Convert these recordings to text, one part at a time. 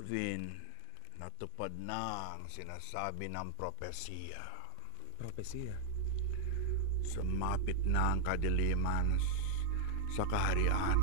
Gavin, natupad na ang sinasabi ng propesiya. Propesiya? Sumapit na ang kadiliman sa kaharian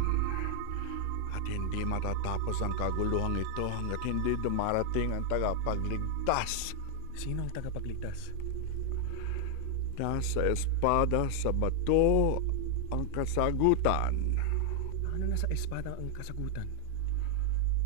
at hindi matatapos ang kaguluhang ito hanggat hindi dumarating ang tagapagligtas. Sino ang tagapagligtas? Nasa espada sa bato ang kasagutan. Paano nasa espada ang kasagutan?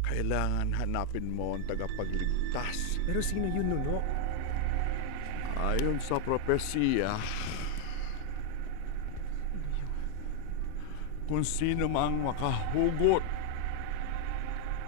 Kailangan hanapin mo ang tagapagligtas. Pero sino yun, Nuno? Ayon sa propesiya, kung sino mang makahugot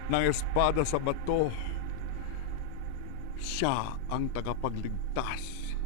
ng espada sa bato, siya ang tagapagligtas.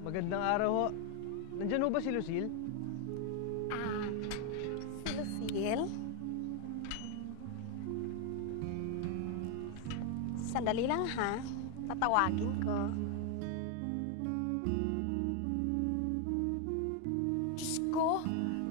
Magandang araw ho. Nandiyan ho ba si Lucille? Si Lucille? Sandali lang ha. Tatawagin ko. Diyos ko,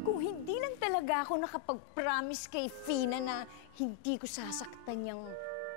kung hindi lang talaga ako nakapag-promise kay Fina na hindi ko sasaktan yung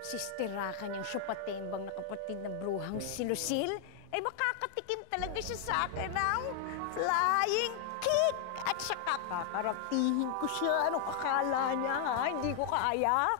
sisteraka niyang syupatembang na kapatid na bruhang si Lucille, eh makakatikim talaga siya sa akin ng flying kick. At saka kakarapihin ko siya. Anong akala niya, ha? Hindi ko kaya?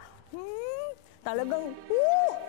Talagang,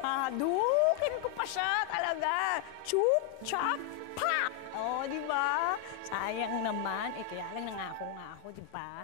hadukin ko pa siya talaga. Chup, chop, pak! O, di ba? Sayang naman. Eh, kaya lang nangako nga ako, di ba?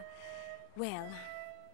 Well,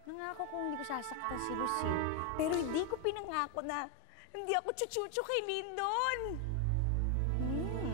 nangako kung hindi ko sasaktan si Lucille. Pero hindi ko pinangako na hindi ako chuchucho kay Lindon. Nice.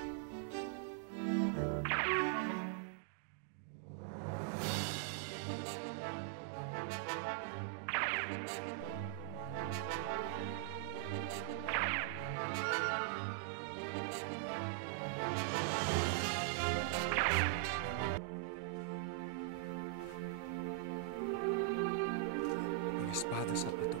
Espada sa bato.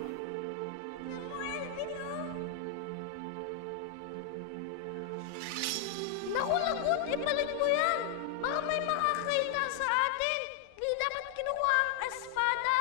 Naku, lagot! Ibalik mo yan! Baka may makakita sa atin! Di dapat kinukuha ang espada!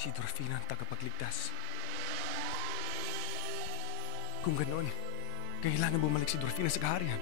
Si Dorfina ang tagapagligtas. Kung ganoon, kailangan bumalik si Dorfina sa kaharian.